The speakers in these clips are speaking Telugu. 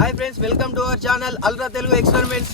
Hi friends, welcome to our channel ultra Telugu experiments.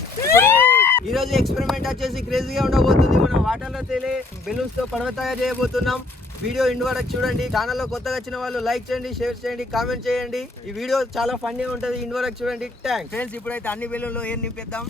ఈ రోజు ఎక్స్పెరిమెంట్ వచ్చేసి క్రేజీగా ఉండబోతుంది. మనం వాటర్లో తేలే బెలూన్స్ తో పడవ తయారు చేయబోతున్నాం. వీడియో ఎండ్ వరకు చూడండి. ఛానల్లో కొత్తగా వచ్చిన వాళ్ళు లైక్ చేయండి, షేర్ చేయండి, కామెంట్ చేయండి. ఈ వీడియో చాలా ఫన్నీ ఉంటుంది, ఎండ్ వరకు చూడండి. Thanks friends. ఇప్పుడైతే అన్ని బెలూన్లో ఏం నింపేద్దాం.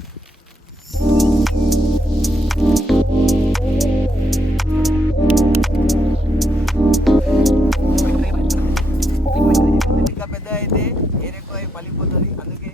ఇంకా పెద్ద అయితే ఎయిర్ ఎక్కువ పలిపోతుంది, అందుకే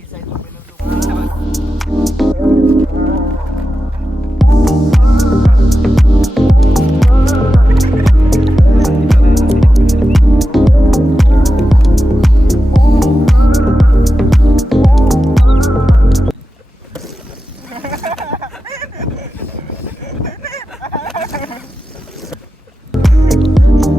ఈ సైజ్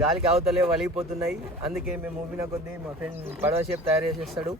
గాలికి అవతలే వలిగిపోతున్నాయి. అందుకే మేము మూవిన కొద్దీ మా ఫ్రెండ్ పడవ షేప్ తయారు చేసేస్తాడు.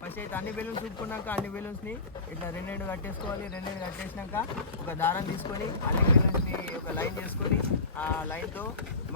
ఫస్ట్ అయితే అన్ని బెలూన్స్ చూపుకున్నాక అన్ని బెలూన్స్ని ఇట్లా రెండు కట్టేసుకోవాలి. రెండు కట్టేసినాక ఒక దారం తీసుకొని అన్ని బెలూన్స్ని ఒక లైన్ చేసుకొని ఆ లైన్తో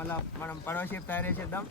మళ్ళీ మనం పడవ షేప్ తయారు చేసేద్దాం.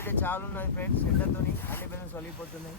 అయితే చాలా ఉన్నది ఫ్రెండ్స్, ఎండతో అన్ని బెలూన్స్ వలిగిపోతున్నాయి.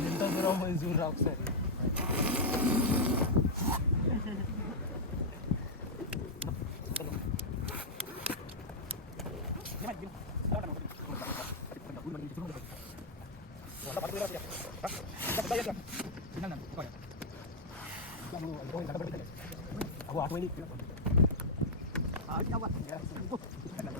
ఎంత దూరం పోయి చూడరా ఒకసారి.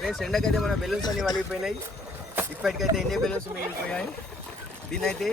ఫ్రెండ్స్ ఎండకైతే మన బెలూన్స్ అన్ని వలిగిపోయినాయి. ఇప్పటికైతే ఎన్ని బెలూన్స్ మిగిలిపోయాయి. దీని అయితే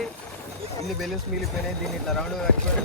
ఇన్ని బెలూన్స్ మిగిలిపోయినాయి. దీన్ని ఇట్లా రౌండ్ కట్టుకొని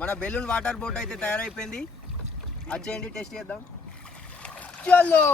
మన బెలూన్ వాటర్ బోట్ అయితే తయారైపోయింది. వచ్చేయండి టెస్ట్ చేద్దాం. చలో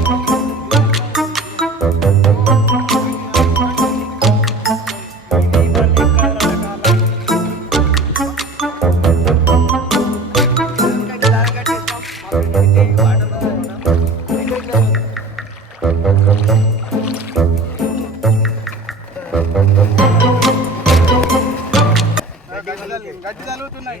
గడ్డి తలుగుతున్నాయి.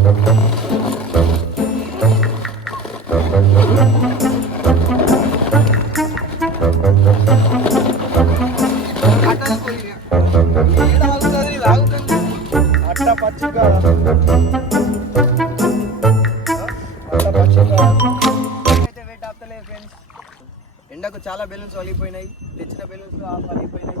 ఎండకు చాలా బెలూన్స్ వలిగిపోయినాయి. తెచ్చిన బెలూన్స్ హాఫ్ వలిగిపోయినాయి.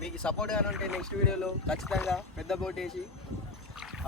మీకు సపోర్ట్ గానే ఉంటే నెక్స్ట్ వీడియోలో ఖచ్చితంగా పెద్ద బోట్ వేసి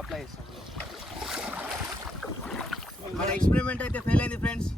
అప్లై చేస్తాం. మన ఎక్స్పెరిమెంట్ అయితే ఫెయిల్ అయింది ఫ్రెండ్స్.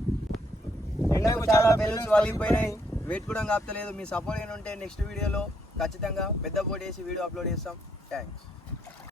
ఎండకు చాలా బెలూన్స్ వలిగిపోయినాయి. వెయిట్ కూడా కాపుతలేదు. మీ సపోర్ట్ గానే ఉంటే నెక్స్ట్ వీడియోలో ఖచ్చితంగా పెద్ద బోట్ వేసి వీడియో అప్లోడ్ చేస్తాం. థ్యాంక్స్.